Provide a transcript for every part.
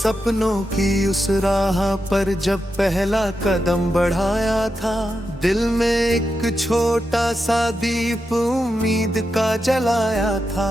सपनों की उस राह पर जब पहला कदम बढ़ाया था, दिल में एक छोटा सा दीप उम्मीद का जलाया था।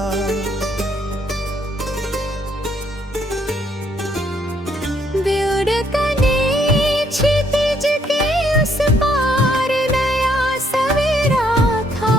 क्षितिज के उस पार नया सवेरा था।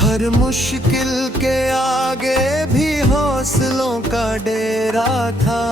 हर मुश्किल के आगे भी हौसलों का डेरा था।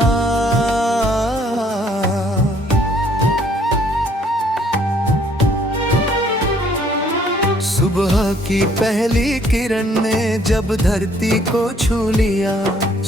सुबह की पहली किरण ने जब धरती को छू लिया,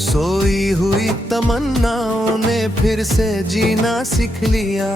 सोई हुई तमन्नाओं ने फिर से जीना सीख लिया।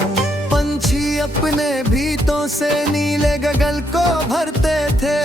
पंछी अपने भीतों से नीले गगन को भरते थे।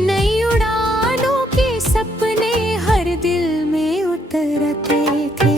नई उड़ानों के सपने हर दिल में उतरते थे।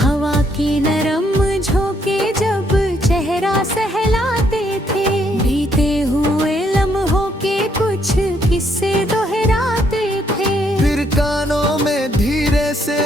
हवा की नरम झोंके जब चेहरा सहलाते थे, बीते हुए लम्हों के कुछ किस्से दोहराते थे। फिर कानों में धीरे से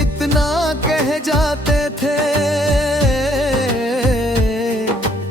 इतना कह जाते थे,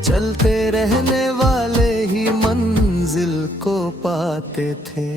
चलते रहने वाले ही मंजिल को पाते थे।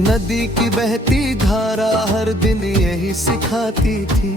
नदी की बहती धारा हर दिन यही सिखाती थी,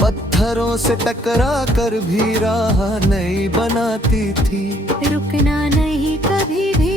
पत्थरों से टकरा कर भी राह नई बनाती थी। रुकना नहीं कभी भी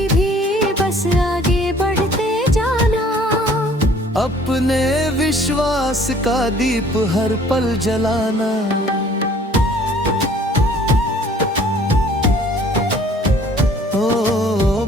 बस आगे बढ़ते जाना। अपने विश्वास का दीप हर पल जलाना।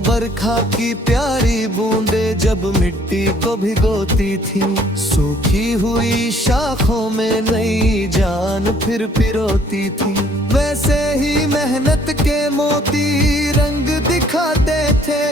बरखा की प्यारी बूंदे जब मिट्टी को भिगोती थी, सूखी हुई शाखों में नई जान फिर पिरोती थी। वैसे ही मेहनत के मोती रंग दिखाते थे,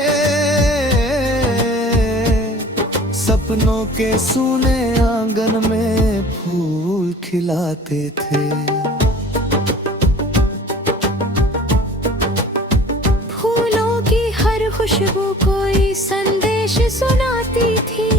सपनों के सूने आंगन में फूल खिलाते थे। खुशबू कोई संदेश सुनाती थी,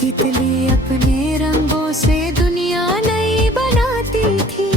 तितली अपने रंगों से दुनिया नई बनाती थी।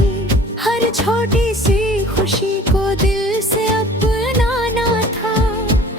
हर छोटी सी खुशी को दिल से अपनाना था,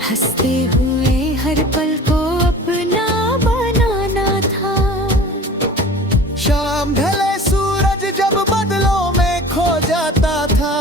हंसते हुए हर पल को अपना बनाना था। शाम ढले सूरज जब बादलों में खो जाता था,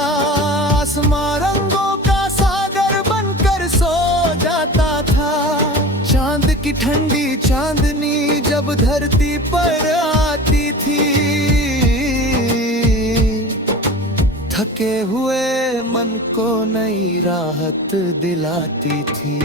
आसमां रंगों का सागर बनकर सो जाता था। चांद की ठंडी चांदनी जब धरती पर आती थी, थके हुए मन को नई राहत दिलाती थी।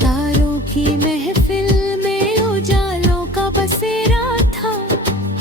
तारों की महफिल में उजालों का बसेरा था,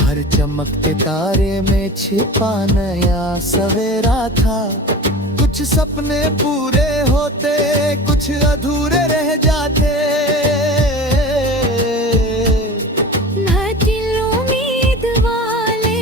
हर चमकते तारे में छिपा नया सवेरा था। कुछ सपने पूरे होते, कुछ अधूरे रह जाते। दिल उम्मीद वाले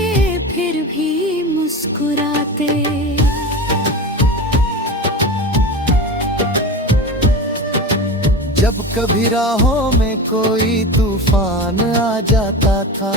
फिर भी मुस्कुराते। जब कभी राहों में कोई तूफान आ जाता था,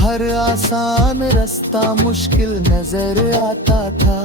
हर आसान रास्ता मुश्किल नजर आता था।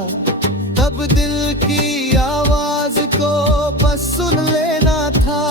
तब दिल की आवाज को बस सुन लेना था,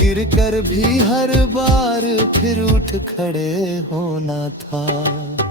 गिर कर भी हर बार फिर उठ खड़े होना था।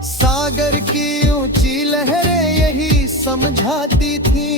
सागर की ऊंची लहरें यही समझाती थी,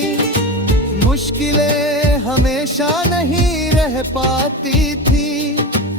मुश्किलें हमेशा नहीं रह पाती थी।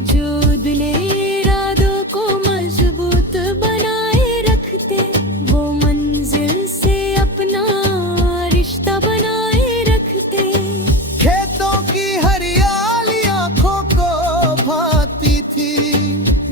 जो दिले इरादों को मजबूत बनाए रखते, वो मंजिल से अपना रिश्ता बनाए रखते। खेतों की हरियाली आंखों को भाती थी,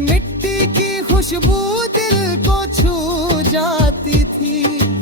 मिट्टी की खुशबू दिल को छू जाती थी।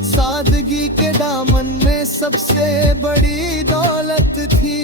सादगी के दामन में सबसे बड़ी दौलत थी,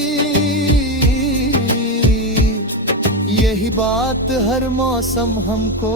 यही बात हर मौसम हमको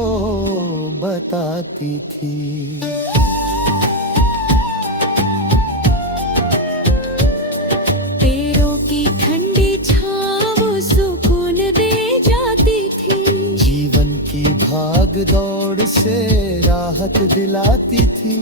बताती थी। पेड़ों की ठंडी छाँव सुकून दे जाती थी। जीवन की भाग दौड़ से राहत दिलाती थी।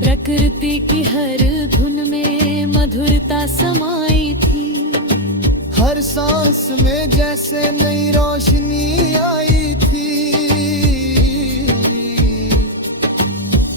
प्रकृति की हर धुन में मधुरता समाई थी। हर सांस में जैसे नई रोशनी आई थी।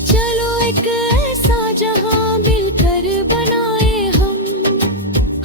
चलो एक ऐसा जहां मिलकर बनाए हम,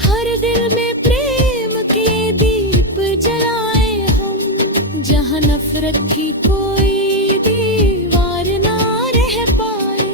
हर दिल में प्रेम के दीप जलाए हम। जहां नफरत की कोई दीवार ना रह पाए,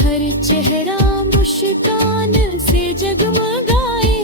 हर चेहरा मुस्कान से जगमगाए।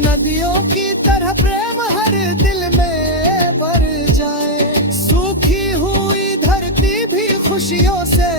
नदियों की तरह प्रेम हर दिल में भर जाए। सूखी हुई धरती भी खुशियों से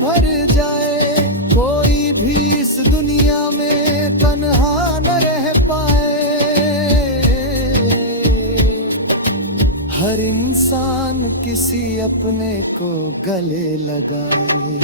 भर जाए। कोई भी इस दुनिया में तन्हा न रह पाए। हर इंसान किसी अपने को गले लगाए।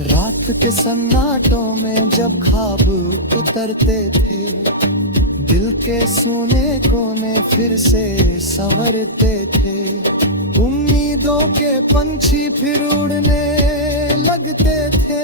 रात के सन्नाटों में जब ख्वाब उतरते थे, दिल के सूने कोने फिर से संवरते थे। उम्मीदों के पंछी फिर उड़ने लगते थे।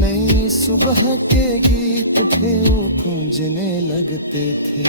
नई सुबह के गीत फिर गूंजने लगते थे।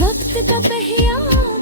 वक्त का पहिया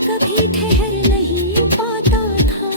कभी ठहर नहीं पाता था।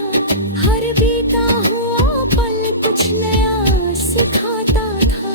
हर बीता हुआ पल कुछ नया सिखाता था।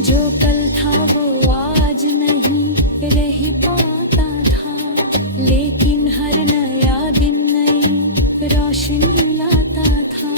जो कल था वो आज नहीं रह पाता था, लेकिन हर नया दिन नई रोशनी लाता था।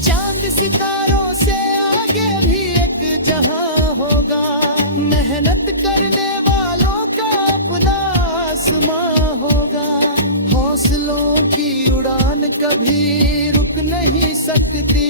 चांद सितारों से आगे भी एक जहां होगा। मेहनत करने वालों का अपना आसमां होगा। हौसलों की उड़ान कभी रुक नहीं सकती।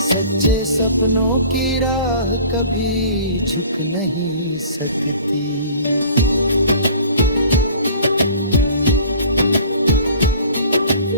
सच्चे सपनों की राह कभी झुक नहीं सकती।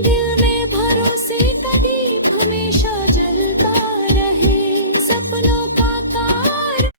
दिल में भरोसे का दीप हमेशा जलता रहे। सपनों का तार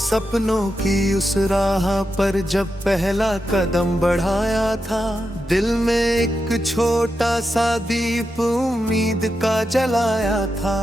सपनों की उस राह पर जब पहला कदम बढ़ाया था, दिल में एक छोटा सा दीप उम्मीद का जलाया था।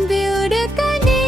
बेउड़कने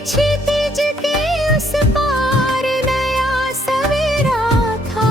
क्षितिज के उस पार नया सवेरा था।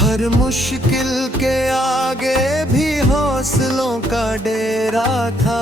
हर मुश्किल के आगे भी हौसलों का डेरा था।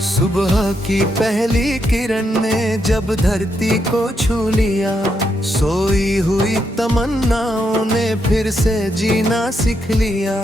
सुबह की पहली किरण ने जब धरती को छू लिया, सोई हुई तमन्नाओं ने फिर से जीना सीख लिया।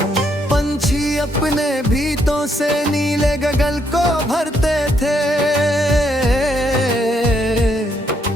पंछी अपने भीतों से नीले गगन को भरते थे।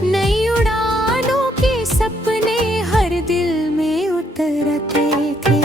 नई उड़ानों के सपने हर दिल में उतरते थे।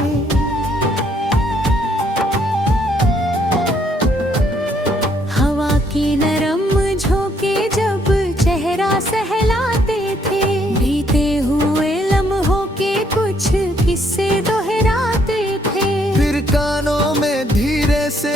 हवा की नरम झोंके जब चेहरा सहलाते थे। बीते हुए लम्हों के कुछ किस्से दोहराते थे। फिर कानों में धीरे से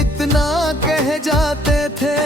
इतना कह जाते थे,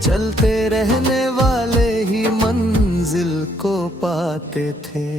चलते रहने वाले ही मंजिल को पाते थे।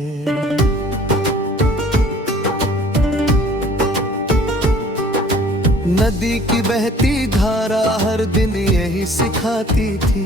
नदी की बहती धारा हर दिन यही सिखाती थी।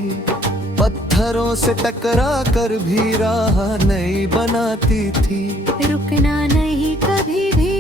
पत्थरों से टकरा कर भी राह नई बनाती थी। रुकना नहीं कभी भी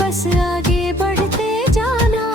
बस आगे बढ़ते जाना।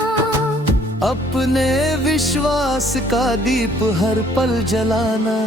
अपने विश्वास का दीप हर पल जलाना।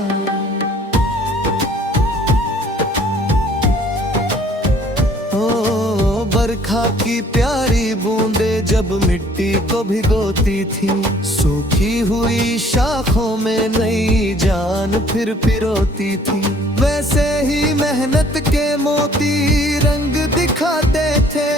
बरखा की प्यारी बूंदे जब मिट्टी को भिगोती थी, सूखी हुई शाखों में नई जान फिर पिरोती थी। वैसे ही मेहनत के मोती रंग दिखाते थे,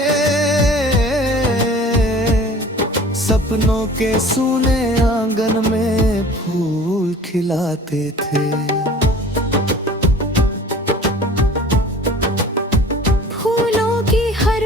सपनों के सूने आंगन में फूल खिलाते थे।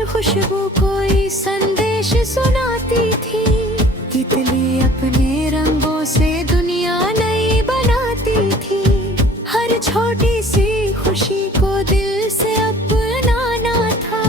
खुशबू कोई संदेश सुनाती थी, तितली अपने रंगों से दुनिया नई बनाती थी। हर छोटी सी खुशी को दिल से अपनाना था,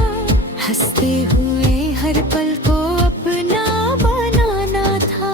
हंसते हुए हर पल को अपना बनाना था।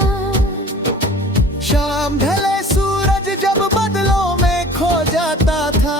शाम ढले सूरज जब बादलों में खो जाता था,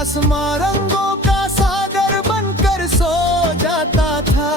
आसमां रंगों का सागर बनकर सो जाता था।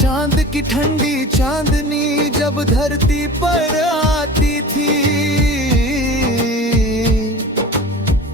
चांद की ठंडी चांदनी जब धरती पर आती थी,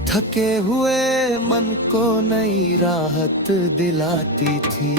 थके हुए मन को नई राहत दिलाती थी।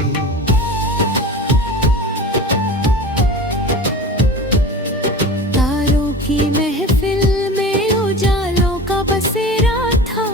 तारों की महफिल में उजालों का बसेरा था,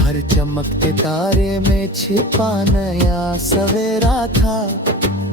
हर चमकते तारे में छिपा नया सवेरा था।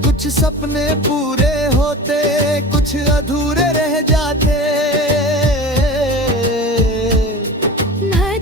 कुछ सपने पूरे होते, कुछ अधूरे रह जाते,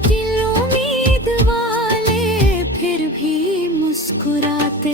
दिल उम्मीद वाले फिर भी मुस्कुराते।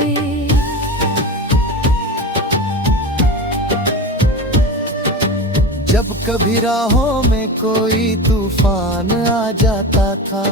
जब कभी राहों में कोई तूफान आ जाता था,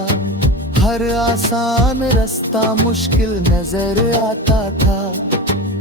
हर आसान रास्ता मुश्किल नजर आता था,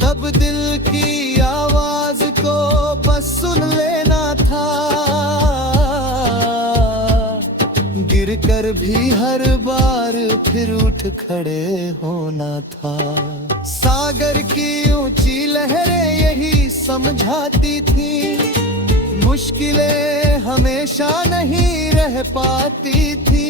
तब दिल की आवाज को बस सुन लेना था। गिर कर भी हर बार फिर उठ खड़े होना था। सागर की ऊंची लहरें यही समझाती थी, मुश्किलें हमेशा नहीं रह पाती थी।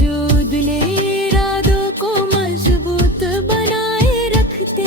जो दिले इरादों को मजबूत बनाए रखते,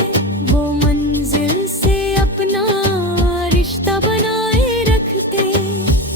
वो मंजिल से अपना रिश्ता बनाए रखते।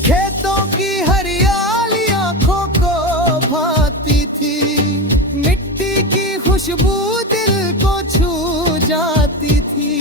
खेतों की हरियाली आंखों को भाती थी, मिट्टी की खुशबू दिल को छू जाती थी।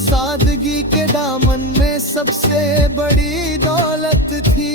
सादगी के दामन में सबसे बड़ी दौलत थी,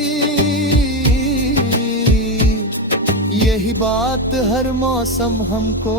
यही बात हर मौसम हमको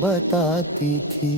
बताती थी।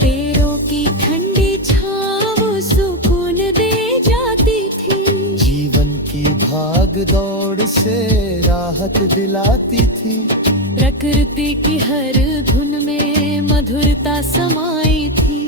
पेड़ों की ठंडी छाँव सुकून दे जाती थी, जीवन की भाग दौड़ से राहत दिलाती थी। प्रकृति की हर धुन में मधुरता समाई थी,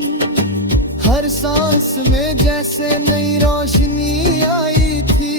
हर सांस में जैसे नई रोशनी आई थी।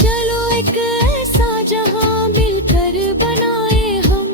चलो एक ऐसा जहां मिलकर बनाए हम,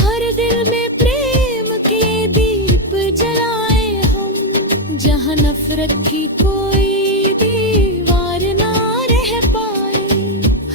हर दिल में प्रेम के दीप जलाए हम। जहां नफरत की कोई दीवार ना रह पाए,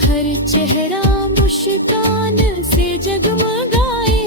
हर चेहरा मुस्कान से जगमगाए।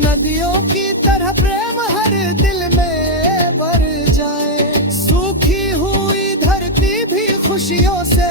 नदियों की तरह प्रेम हर दिल में भर जाए, सूखी हुई धरती भी खुशियों से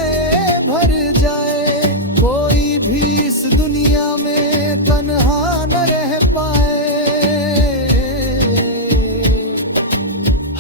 भर जाए। कोई भी इस दुनिया में तन्हा न रह पाए,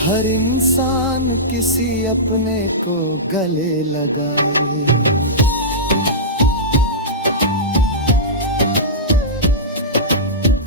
हर इंसान किसी अपने को गले लगाए।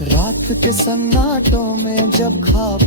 रात के सन्नाटों में जब ख्वाब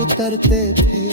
उतरते थे,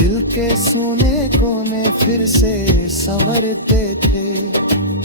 दिल के सूने कोने फिर से संवरते थे।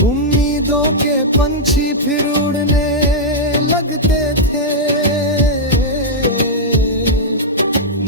उम्मीदों के पंछी फिर उड़ने लगते थे,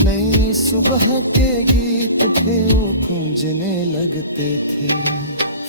नई सुबह के गीत फिर गूंजने लगते थे।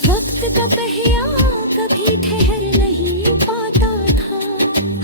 वक्त का पहिया कभी ठहर नहीं पाता था,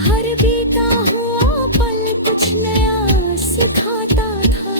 हर बीता हुआ पल कुछ नया सिखाता था।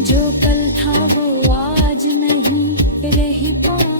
जो कल था वो आज नहीं रह पाता।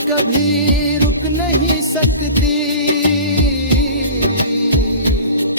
कभी रुक नहीं सकती,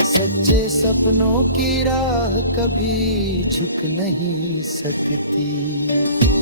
सच्चे सपनों की राह कभी झुक नहीं सकती।